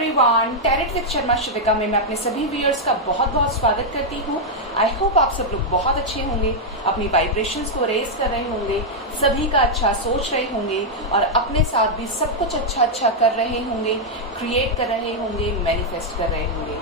Everyone, tarot with Sharma शिविका में मैं अपने सभी व्यूअर्स का बहुत बहुत स्वागत करती हूँ। आई होप आप सब लोग बहुत अच्छे होंगे, अपनी वाइब्रेशंस को रेज कर रहे होंगे, सभी का अच्छा सोच रहे होंगे और अपने साथ भी सब कुछ अच्छा कर रहे होंगे, क्रिएट कर रहे होंगे, मैनिफेस्ट कर रहे होंगे।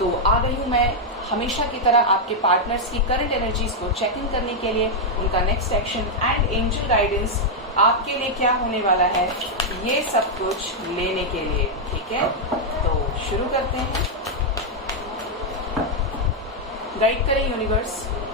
तो आ गई हूँ मैं हमेशा की तरह आपके पार्टनर्स की करंट एनर्जीज को चेक इन करने के लिए, उनका next action and angel guidance आपके लिए क्या होने वाला है, ये सब कुछ लेने के लिए। ठीक है, तो शुरू करते हैं। गाइड करें यूनिवर्स,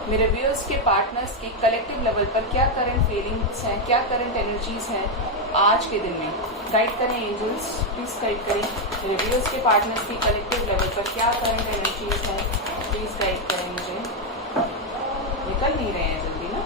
मेरे व्यूअर्स के पार्टनर्स के कलेक्टिव लेवल पर क्या करंट फीलिंग्स हैं, क्या करंट एनर्जीज हैं आज के दिन में। गाइड करें एंजल्स, प्लीज गाइड करें मेरे व्यूअर्स के पार्टनर्स की कलेक्टिव लेवल पर क्या करंट एनर्जीज हैं, प्लीज गाइड करें मुझे। निकल नहीं रहे हैं जल्दी ना,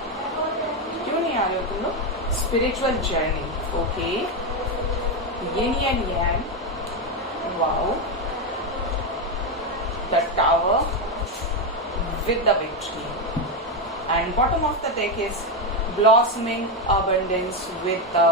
क्यों नहीं आ रहे हो तुम लोग। Spiritual journey, okay, yin and yang, wow, the tower with the victory, and bottom of the deck is blossoming abundance with the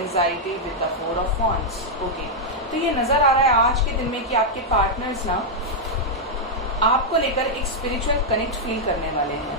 anxiety with the four of wands. Okay, तो ये नजर आ रहा है आज के दिन में कि आपके पार्टनर्स ना आपको लेकर एक स्पिरिचुअल कनेक्ट फील करने वाले हैं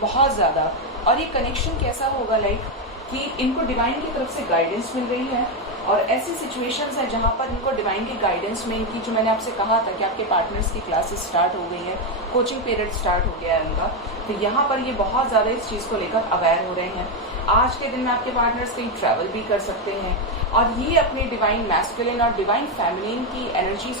बहुत ज्यादा। और ये कनेक्शन कैसा होगा, लाइक कि इनको डिवाइन की तरफ से गाइडेंस मिल रही है और ऐसी सिचुएशंस हैं जहां पर इनको डिवाइन की गाइडेंस में इनकी, जो मैंने आपसे कहा था कि आपके पार्टनर्स की क्लासेस स्टार्ट हो गई हैं, कोचिंग पीरियड स्टार्ट हो गया है उनका, तो यहाँ पर ये बहुत ज़्यादा इस चीज़ को लेकर अवेयर हो रहे हैं। आज के दिन में आपके पार्टनर्स कहीं ट्रैवल भी कर सकते हैं और ये अपनी डिवाइन मैस्कुलिन और डिवाइन फेमिनिन की एनर्जीज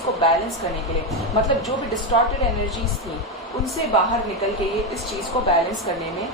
को बैलेंस करने के लिए, मतलब जो भी डिस्टॉर्टेड एनर्जीज थी उनसे बाहर निकल के ये इस चीज़ को बैलेंस करने में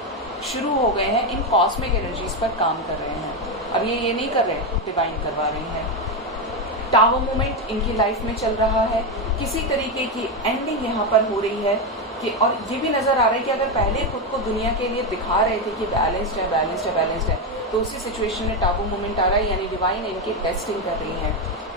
शुरू हो गए हैं, इन कॉस्मिक एनर्जीज पर काम कर रहे हैं। अब ये नहीं कर रहे, डिवाइन करवा रहे हैं। टावर मूवमेंट इनकी लाइफ में चल रहा है, किसी तरीके की एंडिंग यहाँ पर हो रही है कि, और ये भी नजर आ रहा है कि अगर पहले खुद को दुनिया के लिए दिखा रहे थे कि बैलेंस्ड है, तो उसी सिचुएशन में टावर मूवमेंट आ रहा है, यानी डिवाइन इनकी टेस्टिंग कर रही है।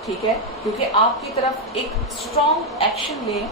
ठीक है, क्योंकि आपकी तरफ एक स्ट्रॉन्ग एक्शन ले,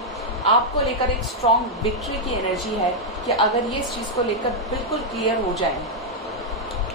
आपको लेकर एक स्ट्रॉन्ग विक्ट्री की एनर्जी है कि अगर ये इस चीज को लेकर बिल्कुल क्लियर हो जाए,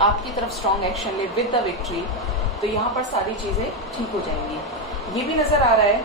आपकी तरफ स्ट्रॉन्ग एक्शन ले विद द विक्ट्री, तो यहाँ पर सारी चीजें ठीक हो जाएंगी। ये भी नजर आ रहा है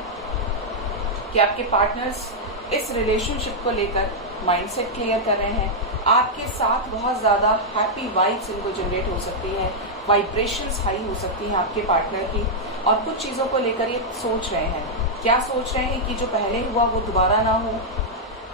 कि आपके पार्टनर्स इस रिलेशनशिप को लेकर माइंडसेट क्लियर कर रहे हैं, आपके साथ बहुत ज्यादा हैप्पी वाइब्स इनको जनरेट हो सकती हैं, वाइब्रेशंस हाई हो सकती हैं आपके पार्टनर की, और कुछ चीजों को लेकर ये सोच रहे हैं। क्या सोच रहे हैं कि जो पहले हुआ वो दोबारा ना हो,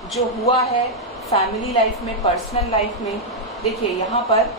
जो हुआ है फैमिली लाइफ में, पर्सनल लाइफ में। देखिए यहाँ पर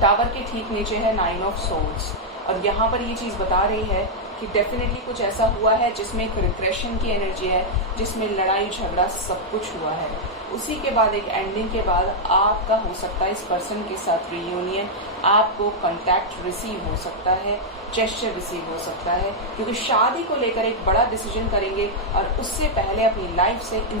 टावर के ठीक नीचे है 9 ऑफ सोर्ड्स, और यहाँ पर ये चीज बता रही है कि डेफिनेटली कुछ ऐसा हुआ है जिसमें एक रिग्रेशन की एनर्जी है, जिसमें लड़ाई झगड़ा सब कुछ हुआ है। उसी के बाद एक एंडिंग के बाद आपका हो सकता है इस पर्सन के साथ रियूनियन, आपको कांटेक्ट रिसीव हो सकता है, जेस्चर रिसीव हो सकता है, क्योंकि शादी को लेकर एक बड़ा डिसीजन करेंगे और उससे पहले अपनी लाइफ से इन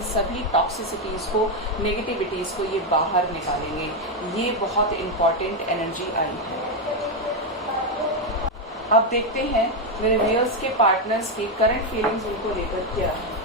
सभी टॉक्सिसिटीज को, नेगेटिविटीज को ये बाहर निकालेंगे। ये बहुत इंपॉर्टेंट एनर्जी आई है। अब देखते हैं मेरे व्यूअर्स के पार्टनर्स की करंट फीलिंग्स उनको लेकर क्या है।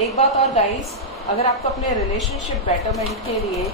एक बात और गाइस, अगर आपको अपने रिलेशनशिप बेटरमेंट के लिए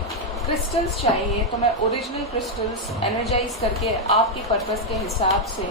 क्रिस्टल्स चाहिए तो मैं ओरिजिनल क्रिस्टल्स एनर्जाइज करके आपकी पर्पस के हिसाब से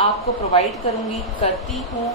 आपको प्रोवाइड करती हूँ,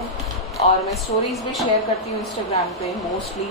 और मैं स्टोरीज भी शेयर करती हूँ इंस्टाग्राम पे मोस्टली।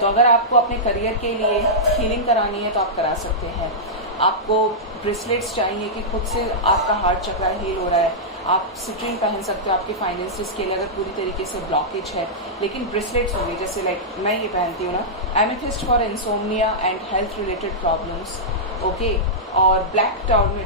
तो अगर आपको अपने करियर के लिए हीलिंग करानी है तो आप करा सकते हैं। आपको ब्रेसलेट्स चाहिए कि खुद से आपका हार्ट चक्र हील हो रहा है, आप सिट्रीन पहन सकते हो आपके फाइनेंसिस के लिए अगर पूरी तरीके से ब्लॉकेज है, लेकिन ब्रेसलेट्स होंगे, जैसे लाइक मैं ये पहनती हूँ ना, amethyst for insomnia and health related problems, okay. और ब्लैक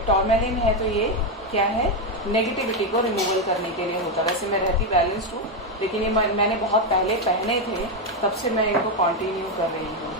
टॉर्मेलिन है, तो ये क्या है, नेगेटिविटी को रिमूवल करने के लिए होता है। वैसे मैं रहती बैलेंस्ड हूँ, लेकिन ये मैंने बहुत पहले पहने थे, तब से मैं इनको कंटिन्यू कर रही हूँ,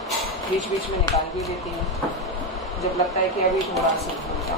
बीच बीच में निकाल भी देती हूँ जब लगता है कि अभी थोड़ा सा होगा।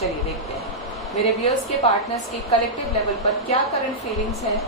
चलिए देखते हैं मेरे व्यूअर्स के पार्टनर्स की कलेक्टिव लेवल पर क्या करंट फीलिंग्स हैं,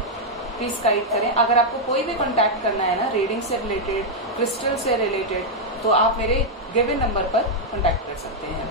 प्लीज गाइड करें। अगर आपको कोई भी कांटेक्ट करना है ना, रीडिंग से रिलेटेड, क्रिस्टल से रिलेटेड, तो आप मेरे गिवन नंबर पर कांटेक्ट कर सकते हैं।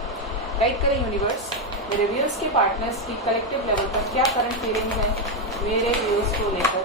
गाइड करें यूनिवर्स, मेरे व्यूअर्स के पार्टनर्स की कलेक्टिव लेवल पर क्या करंट फीलिंग्स हैं मेरे व्यूअर्स को लेकर।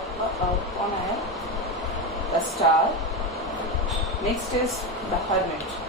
कौन है, the star, next is the hermit.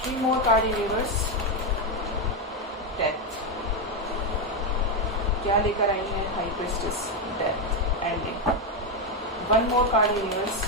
3 more card universe, death. क्या क्या लेकर आई हैं? High priestess, death, ending. One more card universe,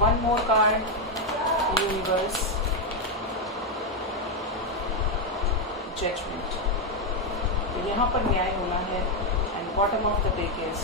one more card universe, judgment. तो यहाँ पर न्याय होना है। And bottom of the deck is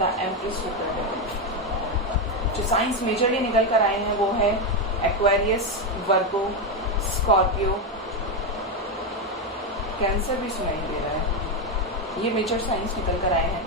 the empress with the devil. जो साइंस मेजरली निकल कर आए हैं वो है एक्वेरियस, वर्गो, स्कॉर्पियो, कैंसर भी सुनाई दे रहा है। ये मेजर साइंस निकल कर आए हैं।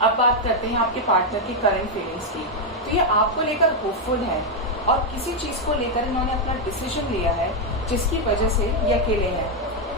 अब बात करते हैं आपके पार्टनर की करंट फीलिंग्स की। तो ये आपको लेकर होपफुल है और किसी चीज़ को लेकर इन्होंने अपना डिसीजन लिया है जिसकी वजह से ये अकेले हैं।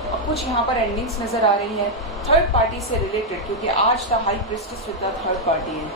और कुछ यहाँ पर एंडिंग्स नज़र आ रही है थर्ड पार्टी से रिलेटेड, क्योंकि आज the high priestess with the third party है,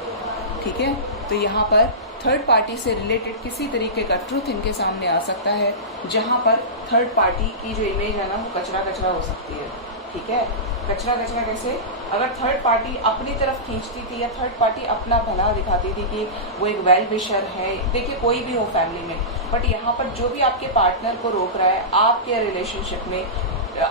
ठीक है। तो यहाँ पर थर्ड पार्टी से रिलेटेड किसी तरीके का ट्रूथ इनके सामने आ सकता है, जहाँ पर थर्ड पार्टी की जो इमेज है ना वो कचरा कचरा हो सकती है, ठीक है। कचरा कचरा कैसे? अगर थर्ड पार्टी अपनी तरफ खींचती थी या थर्ड पार्टी अपना भला दिखाती थी कि वो एक वेल विशर है, देखिए कोई भी हो फैमिली में, बट यहाँ पर जो भी आपके पार्टनर को रोक रहा है, आपके रिलेशनशिप में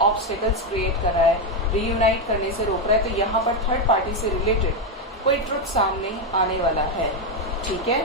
ऑब्स्टिकल्स क्रिएट कर रहा है, रीयूनाइट करने से रोक रहा है, तो यहाँ पर थर्ड पार्टी से रिलेटेड कोई ट्रुथ सामने आने वाला है, ठीक है।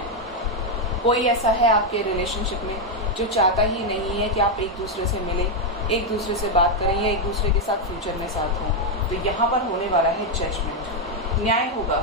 कोई ऐसा है आपके रिलेशनशिप में जो चाहता ही नहीं है कि आप एक दूसरे से मिलें, एक दूसरे से बात करें या एक दूसरे के साथ फ्यूचर में साथ हों। तो यहाँ पर होने वाला है जजमेंट, न्याय होगा,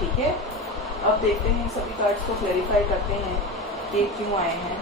ठीक है। अब देखते हैं सभी कार्ड्स को क्लैरिफाई करते हैं कि क्यों आए हैं।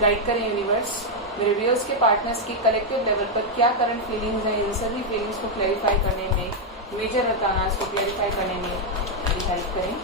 गाइड करें यूनिवर्स, मेरे व्यूअर्स के पार्टनर्स की कलेक्टिव लेवल पर क्या करंट फीलिंग्स हैं, इन सभी फीलिंग्स को क्लैरिफाई करने में, मेजर अरकानास को क्लैरिफाई करने में मेरी हेल्प करें।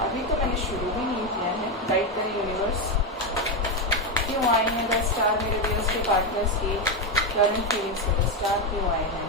अभी तो मैंने शुरू भी नहीं किया है। गाइड करें यूनिवर्स, क्यों आए हैं द स्टार मेरे व्यूअर्स के पार्टनर्स की करंट फीलिंग्स से, द स्टार क्यों आए हैं।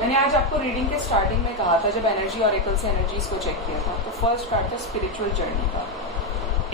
मैंने आज आपको रीडिंग के स्टार्टिंग में कहा था, जब एनर्जी ऑरेकल से एनर्जीज को चेक किया था, तो फर्स्ट कार्ड था स्पिरिचुअल जर्नी का।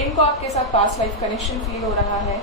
इनको आपके साथ पास्ट लाइफ कनेक्शन फील हो रहा है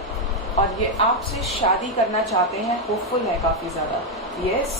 और ये आपसे शादी करना चाहते हैं, होपफुल है काफी ज्यादा। यस,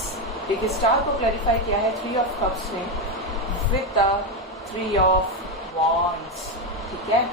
देखिए स्टार को क्लैरिफाई किया है 3 ऑफ कप्स में विद द 3 ऑफ वॉन्ड्स, ठीक है।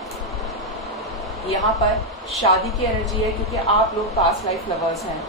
यहाँ पर शादी की एनर्जी है क्योंकि आप लोग पास्ट लाइफ लवर्स हैं,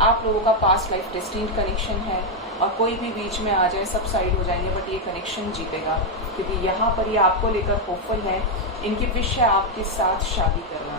आप लोगों का पास्ट लाइफ डेस्टिन्ड कनेक्शन है और कोई भी बीच में आ जाए सब साइड हो जाएंगे, बट ये कनेक्शन जीतेगा क्योंकि यहाँ पर ये आपको लेकर होपफुल है। इनकी विश है आपके साथ शादी करना,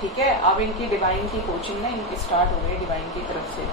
ठीक है। अब इनकी डिवाइन की कोचिंग ना इनकी स्टार्ट हो गई, डिवाइन की तरफ से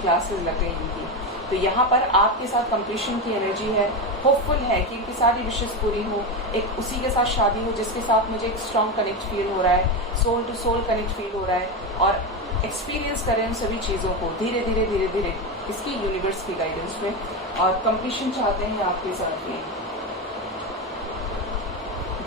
क्लासेस लग गई इनकी। तो यहाँ पर आपके साथ कंप्लीशन की एनर्जी है, होपफुल है कि इनकी सारी विशेष पूरी हो, एक उसी के साथ शादी हो जिसके साथ मुझे एक स्ट्रॉन्ग कनेक्ट फील हो रहा है, soul to soul connect feel हो रहा है, और एक्सपीरियंस करें उन सभी चीज़ों को धीरे धीरे धीरे धीरे इसकी यूनिवर्स की गाइडेंस में, और कंप्लीशन चाहते हैं आपके साथ भी।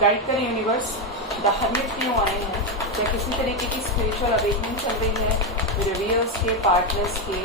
गाइड करें यूनिवर्स, द हर्मिट क्यों आए हैं, क्या किसी तरीके की स्पिरिचुअल अवेकनिंग चल रही है मेरे व्यूअर्स के पार्टनर्स की,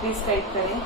प्लीज गाइड करें।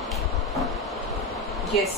यस,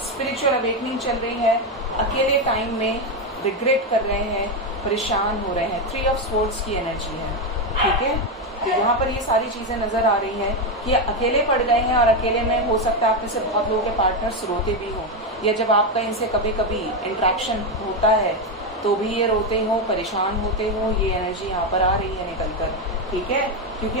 स्पिरिचुअल अवेकनिंग चल रही है, अकेले टाइम में रिग्रेट कर रहे हैं, परेशान हो रहे हैं, 3 ऑफ स्वॉर्ड्स की एनर्जी है, ठीक है। तो यहाँ पर ये सारी चीज़ें नज़र आ रही हैं कि अकेले पड़ गए हैं और अकेले में हो सकता है आप में से बहुत लोगों के पार्टनर्स रोते भी हों, या जब आपका इनसे कभी कभी इंट्रैक्शन होता है तो भी ये रोते हो, परेशान होते हो, ये एनर्जी यहाँ पर आ रही है निकल कर, ठीक है। क्योंकि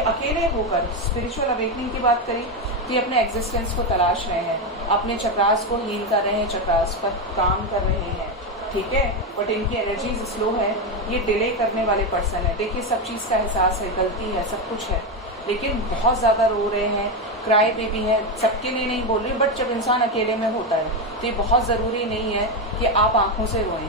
अकेले होकर स्पिरिचुअल अवेकनिंग की बात करें कि अपने एग्जिस्टेंस को तलाश रहे हैं, अपने चक्रास को हील कर रहे हैं, चक्रास पर काम कर रहे हैं, ठीक है। बट इनकी एनर्जीज स्लो है, ये डिले करने वाले पर्सन है। देखिए सब चीज़ का एहसास है, गलती है, सब कुछ है, लेकिन बहुत ज़्यादा रो रहे हैं, क्राई बेबी है। सबके लिए नहीं बोल रही, बट जब इंसान अकेले में होता है तो ये बहुत ज़रूरी नहीं है कि आप आंखों से रोएं।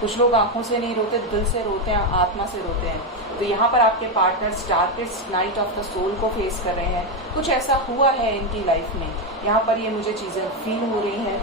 कुछ लोग आंखों से नहीं रोते, दिल से रोते हैं, आत्मा से रोते हैं। तो यहाँ पर आपके partners darkest night of the soul को फेस कर रहे हैं, कुछ ऐसा हुआ है इनकी लाइफ में, यहाँ पर ये मुझे चीज़ें फील हो रही हैं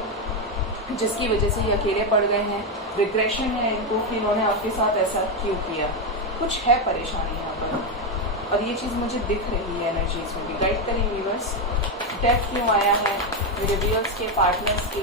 जिसकी वजह से ये अकेले पड़ गए हैं। रिग्रेशन है इनको कि इन्होंने आपके साथ ऐसा क्यों किया, कुछ है परेशानी यहाँ पर, और ये चीज़ मुझे दिख रही है एनर्जीज में भी। गाइड करें यूनिवर्स, डेथ क्यों आया है मेरे व्यूअर्स के पार्टनर्स की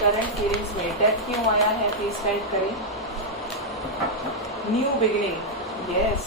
करंट फीलिंग्स में, डेथ क्यों आया है प्लीज गाइड करें। न्यू बिगिनिंग, यस,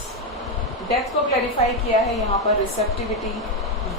डेथ को क्लैरिफाई किया है यहाँ पर receptivity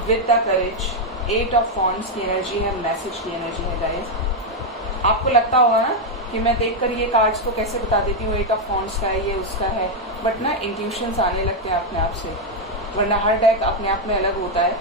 with the courage, 8 of wands की एनर्जी है, मैसेज की एनर्जी है गाइस। आपको लगता होगा ना कि मैं देखकर ये कार्ड्स को कैसे बता देती हूँ 8 ऑफ वॉन्ड्स का है, ये उसका है, बट ना इंट्यूशंस आने लगते हैं अपने आप से, वरना हर डेक अपने आप में अलग होता है।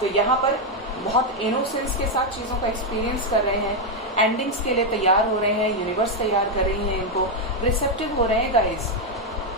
तो यहाँ पर बहुत इनोसेंस के साथ चीज़ों का एक्सपीरियंस कर रहे हैं, एंडिंग्स के लिए तैयार हो रहे हैं, यूनिवर्स तैयार कर रही है इनको, रिसेप्टिव हो रहे हैं गाइस।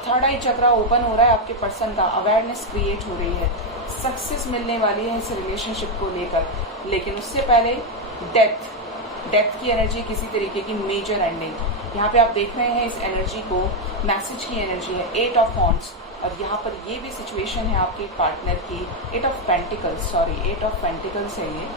थर्ड आई चक्रा ओपन हो रहा है आपके पर्सन का, अवेयरनेस क्रिएट हो रही है, सक्सेस मिलने वाली है इस रिलेशनशिप को लेकर। लेकिन उससे पहले डेथ की एनर्जी, किसी तरीके की मेजर एंडिंग। यहाँ पे आप देख रहे हैं इस एनर्जी को, मैसेज की एनर्जी है, 8 ऑफ वॉन्ड्स, और यहाँ पर ये भी सिचुएशन है आपके पार्टनर की 8 ऑफ पेंटिकल्स है ये,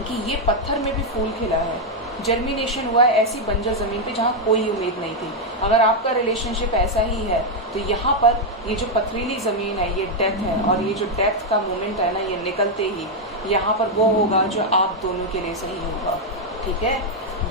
कि ये पत्थर में भी फूल खिला है, जर्मिनेशन हुआ है ऐसी बंजर ज़मीन पे जहाँ कोई उम्मीद नहीं थी। अगर आपका रिलेशनशिप ऐसा ही है तो यहाँ पर ये जो पथरीली ज़मीन है ये डेथ है, और ये जो डेथ का मोमेंट है ना, ये निकलते ही यहाँ पर वो होगा जो आप दोनों के लिए सही होगा। ठीक है,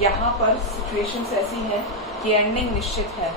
यहाँ पर सिचुएशंस ऐसी हैं कि एंडिंग निश्चित है।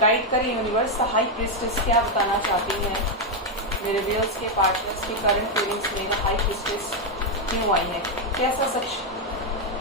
गाइड करें यूनिवर्स, द हाई प्रीस्टेस क्या बताना चाहती हैं मेरे व्यूअर्स के पार्टनर्स की करंट फीलिंग्स में। हाई प्रीस्टेस क्यों आई है, कैसा सच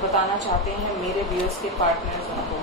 बताना चाहते हैं मेरे व्यूअर्स के पार्टनर्स उनको।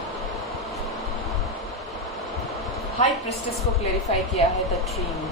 हाई प्रीस्टेस को क्लैरिफाई किया है द ड्रीम,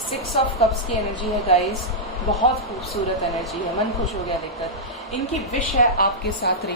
6 ऑफ कप्स की एनर्जी है गाइस, बहुत खूबसूरत एनर्जी है, मन खुश हो गया देखकर। इनकी विश है आपके साथ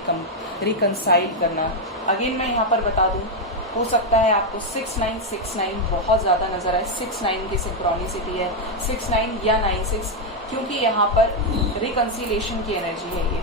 रिकंसाइल करना। अगेन मैं यहाँ पर बता दूँ, हो सकता है आपको 6969 बहुत ज़्यादा नज़र आए, 69 की सिंक्रोनिसिटी है, 69 या 96, क्योंकि यहाँ पर रिकंसिलेशन की एनर्जी है ये।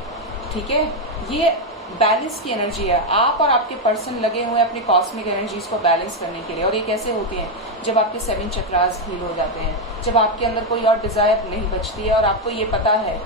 ठीक है, ये बैलेंस की एनर्जी है, आप और आपके पर्सन लगे हुए हैं अपनी कॉस्मिक एनर्जीज को बैलेंस करने के लिए। और ये कैसे होती हैं, जब आपके 7 चक्रास हील हो जाते हैं, जब आपके अंदर कोई और डिज़ायर नहीं बचती है और आपको ये पता है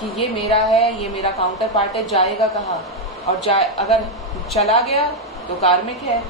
कि ये मेरा है, ये मेरा काउंटर पार्ट है, जाएगा कहाँ, और अगर चला गया तो कार्मिक है।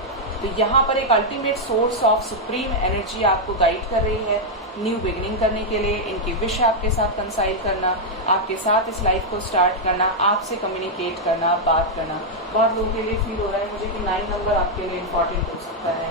तो यहाँ पर एक ultimate source of supreme energy आपको गाइड कर रही है न्यू बिगिनिंग करने के लिए। इनकी विश आपके साथ कंसाइल करना, आपके साथ इस लाइफ को स्टार्ट करना, आपसे कम्युनिकेट करना, बात करना। बहुत लोगों के लिए फील हो रहा है मुझे कि 9 नंबर आपके लिए इम्पोर्टेंट हो सकता है।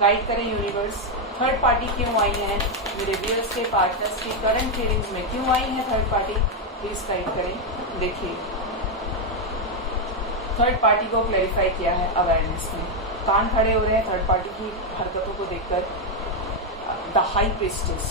गाइड करें यूनिवर्स, थर्ड पार्टी क्यों आई है मेरे व्यूअर्स के पार्टनर्स की करंट फीलिंग्स में, क्यों आई है थर्ड पार्टी, प्लीज गाइड करें। देखिए, थर्ड पार्टी को क्लैरिफाई किया है अवेयरनेस में, कान खड़े हो रहे हैं थर्ड पार्टी की हरकतों को देखकर। The high priestess,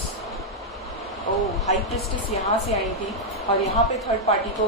oh high priestess यहाँ से आई थी, और यहाँ पे थर्ड पार्टी को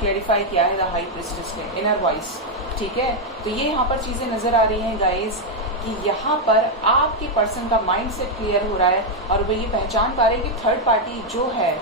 क्लैरिफाई किया है द हाई प्रीस्टेस ने, इनर वॉइस। ठीक है, तो ये यहाँ पर चीज़ें नज़र आ रही हैं गाइज कि यहाँ पर आपके पर्सन का माइंड सेट क्लियर हो रहा है, और वो ये पहचान पा रहे हैं कि थर्ड पार्टी जो है,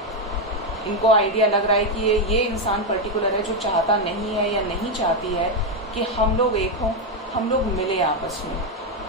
इनको आइडिया लग रहा है कि ये इंसान पर्टिकुलर है जो चाहता नहीं है या नहीं चाहती है कि हम लोग एक हों, हम लोग मिले आपस में।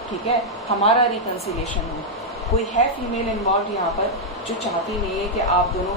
ठीक है, हमारा रिकन्सिलेशन हो। कोई है फीमेल इन्वॉल्व यहाँ पर जो चाहती नहीं है कि आप दोनों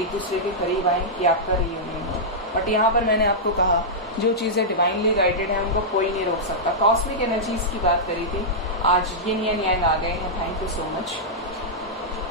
एक दूसरे के करीब आएँ, कि आपका रियूनियन हो। बट यहाँ पर मैंने आपको कहा जो चीज़ें डिवाइनली गाइडेड हैं उनको कोई नहीं रोक सकता। कॉस्मिक एनर्जीज़ की बात करी थी, आज यिन एंड यांग आ गए हैं, thank you so much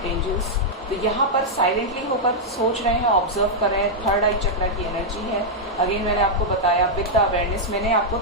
angels. तो यहाँ पर साइलेंटली होकर सोच रहे हैं, ऑब्जर्व कर रहे हैं, थर्ड आई चक्र की एनर्जी है। अगेन मैंने आपको बताया विद द अवेयरनेस, मैंने आपको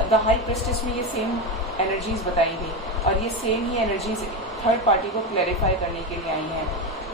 द हाई प्रीस्टेस में ये सेम एनर्जीज बताई थी, और ये सेम ही एनर्जीज थर्ड पार्टी को क्लैरिफाई करने के लिए आई हैं।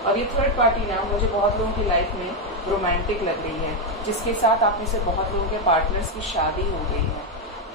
और ये थर्ड पार्टी ना मुझे बहुत लोगों की लाइफ में रोमांटिक लग रही है, जिसके साथ आप में से बहुत लोगों के पार्टनर्स की शादी हो गई है।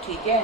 ठीक है,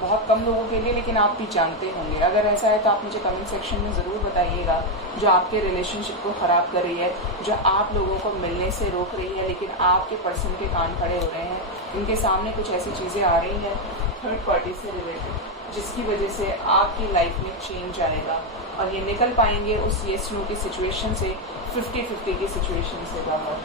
बहुत कम लोगों के लिए, लेकिन आप भी जानते होंगे। अगर ऐसा है तो आप मुझे कमेंट सेक्शन में ज़रूर बताइएगा, जो आपके रिलेशनशिप को ख़राब कर रही है, जो आप लोगों को मिलने से रोक रही है, लेकिन आपके पर्सन के कान खड़े हो रहे हैं, इनके सामने कुछ ऐसी चीज़ें आ रही हैं थर्ड पार्टी से रिलेटेड, जिसकी वजह से आपकी लाइफ में चेंज आएगा, और ये निकल पाएंगे उस येस नो की सिचुएशन से, 50-50 की सिचुएशन से बाहर,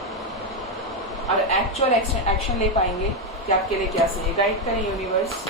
और एक्चुअल एक्शन ले पाएंगे कि आपके लिए क्या सही है। गाइड करें यूनिवर्स,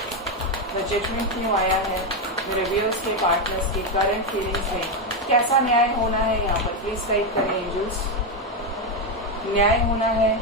द जजमेंट क्यों आया है मेरे व्यूअर्स के पार्टनर्स की करंट फीलिंग्स में, कैसा न्याय होना है यहाँ पर, प्लीज गाइड करें एंजल्स। न्याय होना है,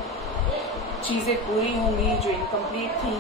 चीज़ें पूरी होंगी जो इनकम्प्लीट थी,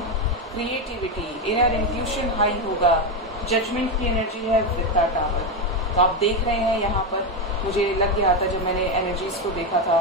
क्रिएटिविटी, इनर इंट्यूशन हाई होगा, जजमेंट की एनर्जी है विद द टावर। तो आप देख रहे हैं यहाँ पर, मुझे लग गया था जब मैंने एनर्जीज को देखा था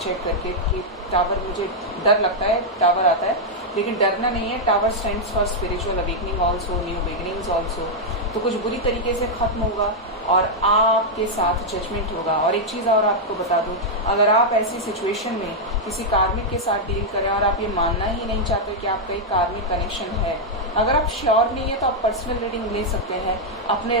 चेक करके कि टावर, मुझे डर लगता है टावर आता है, लेकिन डरना नहीं है। Tower stands for spiritual awakening also, new beginnings also. तो कुछ बुरी तरीके से ख़त्म होगा और आपके साथ जजमेंट होगा। और एक चीज़ और आपको बता दूं, अगर आप ऐसी सिचुएशन में किसी कार्मिक के साथ डील करें और आप ये मानना ही नहीं चाहते कि आपका एक कार्मिक कनेक्शन है, अगर आप श्योर नहीं है तो आप पर्सनल रीडिंग ले सकते हैं अपने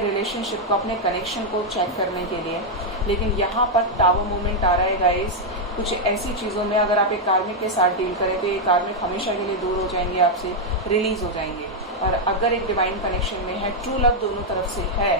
रिलेशनशिप को, अपने कनेक्शन को चेक करने के लिए। लेकिन यहाँ पर टावर मूवमेंट आ रहा है गाइस। कुछ ऐसी चीज़ों में अगर आप एक कार्मिक के साथ डील करें तो ये कार्मिक हमेशा के लिए दूर हो जाएंगे, आपसे रिलीज हो जाएंगे। और अगर एक डिवाइन कनेक्शन में है, ट्रू लव दोनों तरफ से है,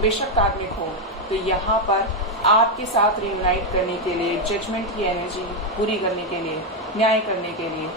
बेशक कार्मिक हो, तो यहाँ पर आपके साथ रियूनाइट करने के लिए, जजमेंट की एनर्जी पूरी करने के लिए, न्याय करने के लिए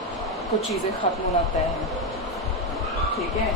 कुछ चीज़ें खत्म होना तय है। ठीक है,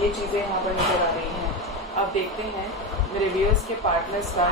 ये चीज़ें यहाँ पर नजर आ रही हैं। अब देखते हैं मेरे व्यूअर्स के पार्टनर्स का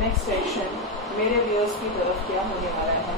नेक्स्ट सेक्शन मेरे व्यूअर्स की तरफ क्या होने वाला है।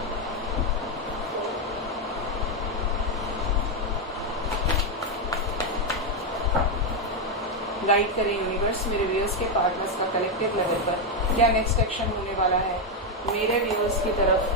गाइड करें यूनिवर्स मेरे व्यूअर्स के पार्टनर्स का कलेक्टिव लेवल पर क्या नेक्स्ट एक्शन होने वाला है मेरे व्यूअर्स की तरफ।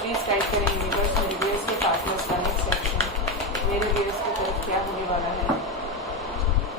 प्लीज गाइड करें यूनिवर्स मेरे व्यूअर्स के पार्टनर्स का नेक्स्ट एक्शन मेरे व्यूअर्स की तरफ क्या होने वाला है।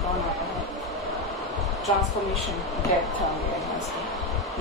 कौन आता है? ट्रांसफॉर्मेशन, डेप्थ आ गया यहाँ से।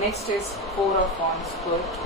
Next is 4 of Wands, good.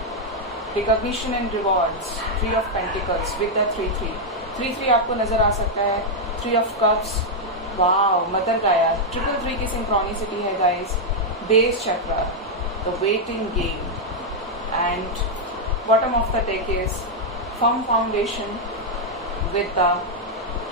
Recognition and rewards, 3 of Pentacles with the 3-3. 3-3 आपको नजर आ सकता है। 3 of Cups, वाओ, मदर गाया। 3-3 की सिंक्रोनिसिटी है guys. Base chakra, the waiting game, and bottom of the deck is firm foundation with the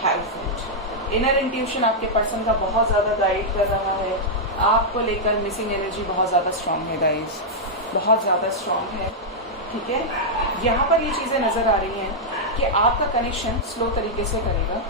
health. Inner intuition आपके person का बहुत ज़्यादा गाइड कर रहा है। आपको लेकर मिसिंग एनर्जी बहुत ज़्यादा स्ट्रांग है गाइस, बहुत ज़्यादा स्ट्रांग है। ठीक है, यहाँ पर ये चीज़ें नज़र आ रही हैं कि आपका कनेक्शन स्लो तरीके से करेगा,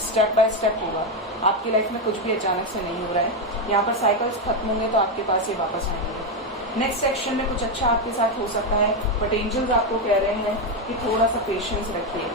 स्टेप बाय स्टेप होगा। आपकी लाइफ में कुछ भी अचानक से नहीं हो रहा है। यहाँ पर साइकिल्स खत्म होंगे तो आपके पास ये वापस आएंगे। नेक्स्ट सेक्शन में कुछ अच्छा आपके साथ हो सकता है, बट एंजल्स आपको कह रहे हैं कि थोड़ा सा पेशेंस रखिए।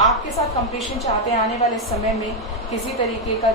आपके साथ कंप्लीशन चाहते हैं आने वाले समय में किसी तरीके का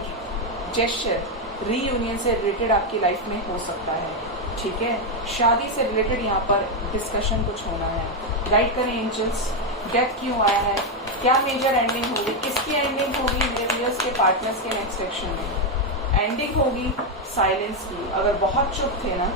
जेस्चर रीयूनियन से रिलेटेड आपकी लाइफ में हो सकता है। ठीक है, शादी से रिलेटेड यहाँ पर डिस्कशन कुछ होना है। गाइड करें एंजल्स, डेथ क्यों आया है, क्या मेजर एंडिंग होगी, किसकी एंडिंग होगी मेरे व्यूअर्स के पार्टनर्स के नेक्स्ट सेक्शन में। एंडिंग होगी साइलेंस की। अगर बहुत चुप थे ना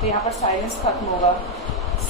तो यहाँ पर साइलेंस खत्म होगा,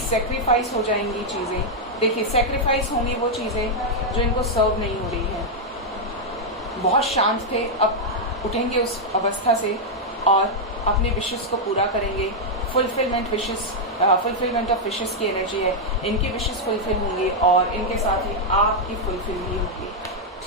सेक्रीफाइस हो जाएंगी चीज़ें। देखिए, सेक्रीफाइस होंगी वो चीज़ें जो इनको सर्व नहीं हो रही हैं। बहुत शांत थे, अब उठेंगे उस अवस्था से और अपने विशेस को पूरा करेंगे। फुलफिलमेंट ऑफ विशेस की एनर्जी है। इनकी विशेस फुलफिल होंगी और इनके साथ ही आपकी फुलफिल भी होगी।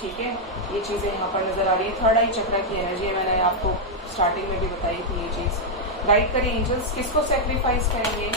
ठीक है, ये चीज़ें यहाँ पर नज़र आ रही है। थर्ड आई चक्र की एनर्जी है, मैंने आपको स्टार्टिंग में भी बताई थी ये चीज़। गाइड करें एंजल्स, किसको सेक्रीफाइस करेंगे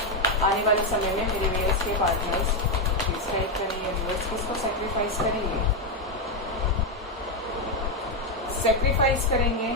आने वाले समय में मेरे व्यूअर्स के पार्टनर्स। प्लीज गाइड करें व्यूअर्स, किसको सेक्रीफाइस करेंगे। सेक्रीफाइस करेंगे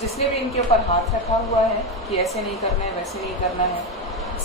जिसने भी इनके ऊपर हाथ रखा हुआ है कि ऐसे नहीं करना है, वैसे नहीं करना है।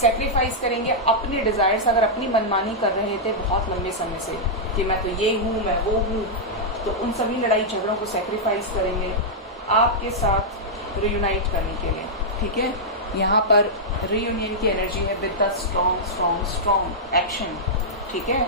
सेक्रीफाइस करेंगे अपने डिजायर्स। अगर अपनी मनमानी कर रहे थे बहुत लंबे समय से कि मैं तो ये हूँ, मैं वो हूँ, तो उन सभी लड़ाई झगड़ों को सेक्रीफाइस करेंगे आपके साथ रियूनाइट करने के लिए। ठीक है, यहाँ पर रीयूनियन की एनर्जी है with the strong strong strong action. ठीक है,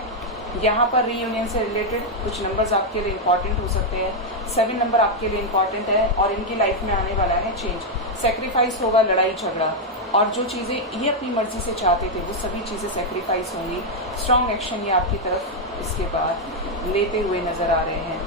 यहाँ पर रीयूनियन से रिलेटेड कुछ नंबर्स आपके लिए इंपॉर्टेंट हो सकते हैं। 7 नंबर आपके लिए इंपॉर्टेंट है और इनकी लाइफ में आने वाला है चेंज। सेक्रीफाइस होगा, लड़ाई झगड़ा, और जो चीज़ें ये अपनी मर्जी से चाहते थे वो सभी चीज़ें सेक्रीफाइस होंगी। स्ट्रॉन्ग एक्शन ये आपकी तरफ इसके बाद लेते हुए नजर आ रहे हैं।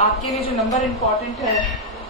आपके लिए जो नंबर इंपॉर्टेंट है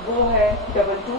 वो है 22।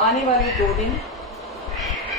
आने वाले 2 दिन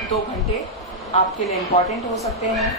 2 घंटे आपके लिए इंपॉर्टेंट हो सकते हैं।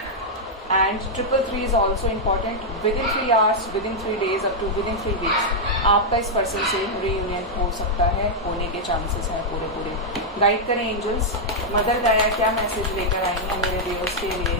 And 333 is also important. Within 3 hours, within 3 days, up to within 3 weeks आपका इस पर्सन से रीयूनियन हो सकता है, होने के चांसेस हैं पूरे। गाइड करें एंजल्स, मदर गाया क्या मैसेज लेकर आई हैं मेरे व्यूअर्स के लिए,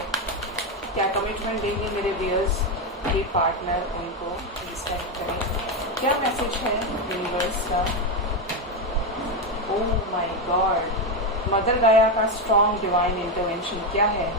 क्या कमिटमेंट देंगे मेरे व्यूअर्स के पार्टनर उनको। प्लीज गाइड करें क्या मैसेज है यूनिवर्स का। ओह माय गॉड, मदर गाया का स्ट्रॉन्ग डिवाइन इंटरवेंशन क्या है।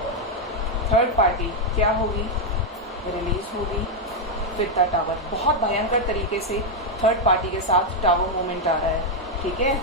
थर्ड पार्टी क्या होगी, रिलीज होगी विद द टावर। बहुत भयंकर तरीके से थर्ड पार्टी के साथ टावर मूवमेंट आ रहा है। ठीक है,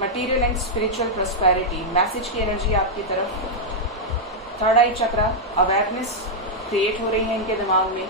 material and spiritual prosperity message की एनर्जी आपकी तरफ। थर्ड आई चक्रा, अवेयरनेस क्रिएट हो रही है इनके दिमाग में।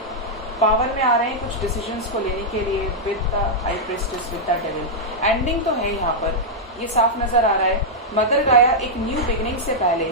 पावर में आ रहे हैं कुछ डिसीजंस को लेने के लिए with the high priestess with the devil. Ending तो है यहाँ पर, ये साफ नजर आ रहा है। मदर गाया एक न्यू बिगनिंग से पहले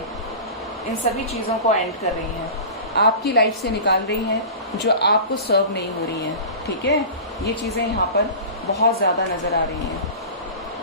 इन सभी चीज़ों को एंड कर रही हैं, आपकी लाइफ से निकाल रही हैं जो आपको सर्व नहीं हो रही हैं। ठीक है, ये चीज़ें यहाँ पर बहुत ज़्यादा नज़र आ रही हैं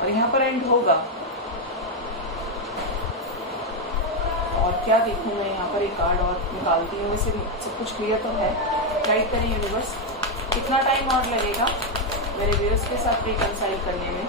और यहाँ पर एंड होगा। और क्या देखूँ मैं यहाँ पर, एक कार्ड और निकालती हूँ। वैसे सब कुछ क्लियर तो है। गाइड करें यूनिवर्स, कितना टाइम और लगेगा मेरे व्यूअर्स के साथ रिकंसाइल करने में,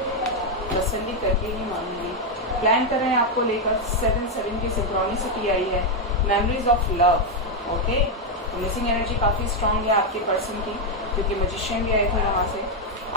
तसल्ली करके ही मांगूंगी। प्लान कर रहे हैं आपको लेकर 7-7 की सिंक्रोनिसिटी आई है, मेमोरीज ऑफ लव। ओके, तो मिसिंग एनर्जी काफ़ी स्ट्रांग है आपके पर्सन की, क्योंकि मैजिशियन भी आए थे वहाँ से।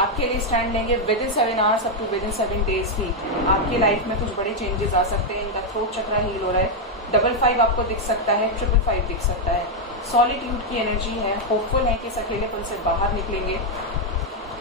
आपके लिए स्टैंड लेंगे within 7 hours up to within 7 days भी आपकी लाइफ में कुछ बड़े चेंजेस आ सकते हैं। इनका थ्रोट चक्रा हील हो रहा है। 55 आपको दिख सकता है, 555 दिख सकता है। सॉलिट्यूड की एनर्जी है, होपफुल है कि इस अकेलेपन से बाहर निकलेंगे,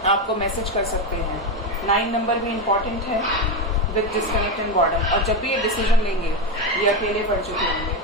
आपको मैसेज कर सकते हैं। 9 नंबर भी इम्पॉर्टेंट है विद डिस्कनेक्ट एंड बॉर्डर। और जब भी ये डिसीजन लेंगे ये अकेले पड़ चुके होंगे।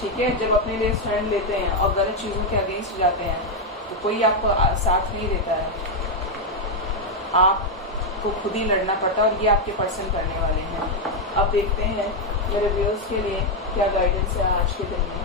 ठीक है, जब अपने लिए स्टैंड लेते हैं और गलत चीज़ों के अगेंस्ट जाते हैं तो कोई आपको साथ नहीं देता है, आपको खुद ही लड़ना पड़ता है और ये आपके पर्सन करने वाले हैं। अब देखते हैं मेरे व्यूअर्स के लिए क्या गाइडेंस है आज के दिन में।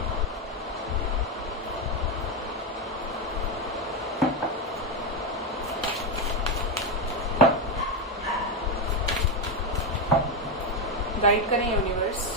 गाइड करें यूनिवर्स,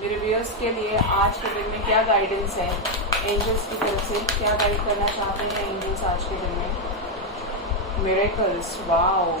मेरे व्यूअर्स के लिए आज के दिन में क्या गाइडेंस है एंजल्स की तरफ से, क्या गाइड करना चाहते हैं एंजल्स आज के दिन में। मिरेकल्स, वाओ,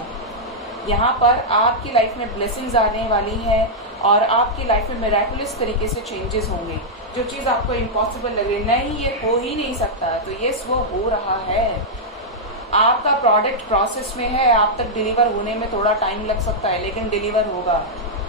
यहाँ पर आपकी लाइफ में ब्लेसिंग्स आने वाली है और आपकी लाइफ में मिरेकुलस तरीके से चेंजेस होंगे। जो चीज़ आपको इम्पॉसिबल लग रही नहीं, ये हो ही नहीं सकता, तो यस वो हो रहा है। आपका प्रोडक्ट प्रोसेस में है, आप तक डिलीवर होने में थोड़ा टाइम लग सकता है, लेकिन डिलीवर होगा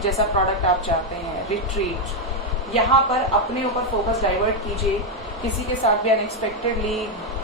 जैसा प्रोडक्ट आप चाहते हैं। रिट्रीट, यहाँ पर अपने ऊपर फोकस डाइवर्ट कीजिए। किसी के साथ भी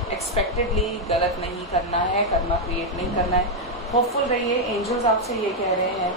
एक्सपेक्टेडली गलत नहीं करना है, कर्मा क्रिएट नहीं करना है। होपफुल रहिए, एंजल्स आपसे ये कह रहे हैं।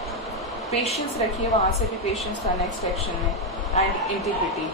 पेशेंस रखिए, वहाँ से भी पेशेंस था नेक्स्ट एक्शन में, एंड इंटीग्रिटी।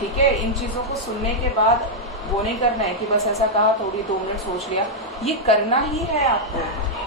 ठीक है, इन चीज़ों को सुनने के बाद वो नहीं करना है कि बस ऐसा कहा, थोड़ी 2 मिनट सोच लिया, ये करना ही है आपको।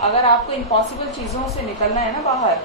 अगर आपको इम्पॉसिबल चीज़ों से निकलना है ना बाहर,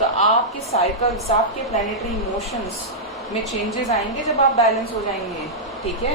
तो आपके साइकिल्स, आपके प्लैनेटरी इमोशंस में चेंजेस आएंगे जब आप बैलेंस हो जाएंगे। ठीक है,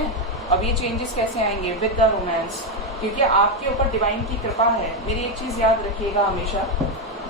अब ये चेंजेस कैसे आएंगे? विद द रोमांस, क्योंकि आपके ऊपर डिवाइन की कृपा है। मेरी एक चीज़ याद रखिएगा, हमेशा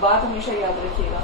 बात हमेशा याद रखिएगा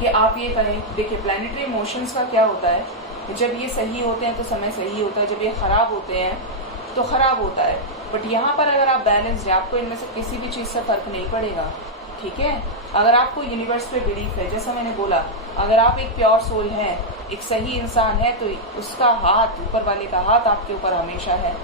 कि आप ये करें। देखिए, प्लैनेटरी इमोशंस का क्या होता है, जब ये सही होते हैं तो समय सही होता है, जब ये खराब होते हैं तो खराब होता है। बट यहाँ पर अगर आप बैलेंस हैं, आपको इनमें से किसी भी चीज़ से फर्क नहीं पड़ेगा। ठीक है, अगर आपको यूनिवर्स पे बिलीफ है, जैसा मैंने बोला, अगर आप एक प्योर सोल हैं, एक सही इंसान है, तो उसका हाथ, ऊपर वाले का हाथ आपके ऊपर हमेशा है।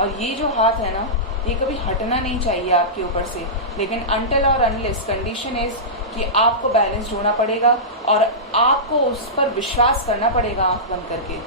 और ये जो हाथ है ना, ये कभी हटना नहीं चाहिए आपके ऊपर से। लेकिन अनटिल और अनलेस कंडीशन इज कि आपको बैलेंस होना पड़ेगा और आपको उस पर विश्वास करना पड़ेगा आंख बंद करके।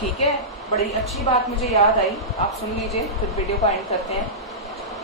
ठीक है, बड़ी अच्छी बात मुझे याद आई, आप सुन लीजिए, फिर वीडियो को एंड करते हैं।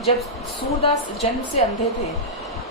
जब सूरदास जन्म से अंधे थे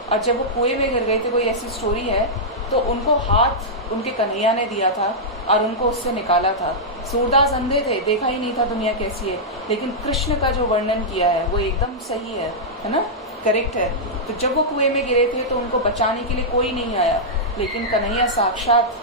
और जब वो कुएं में गिर गए थे, कोई ऐसी स्टोरी है, तो उनको हाथ उनके कन्हैया ने दिया था और उनको उससे निकाला था। सूरदास अंधे थे, देखा ही नहीं था दुनिया कैसी है, लेकिन कृष्ण का जो वर्णन किया है वो एकदम सही है ना, करेक्ट है। तो जब वो कुएं में गिरे थे तो उनको बचाने के लिए कोई नहीं आया, लेकिन कन्हैया साक्षात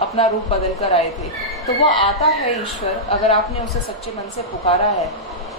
अपना रूप बदल कर आए थे। तो वो आता है ईश्वर, अगर आपने उसे सच्चे मन से पुकारा है,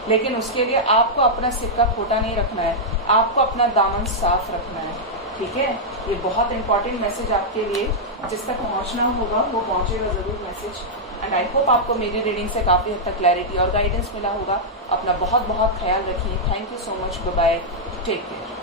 लेकिन उसके लिए आपको अपना सिक्का खोटा नहीं रखना है, आपको अपना दामन साफ रखना है। ठीक है, ये बहुत इंपॉर्टेंट मैसेज आपके लिए, जिस तक पहुंचना होगा वो पहुंचेगा जरूर मैसेज। एंड आई होप आपको मेरी रीडिंग से काफ़ी हद तक क्लैरिटी और गाइडेंस मिला होगा। अपना बहुत बहुत ख्याल रखिए। Thank you so much, bye bye, take care.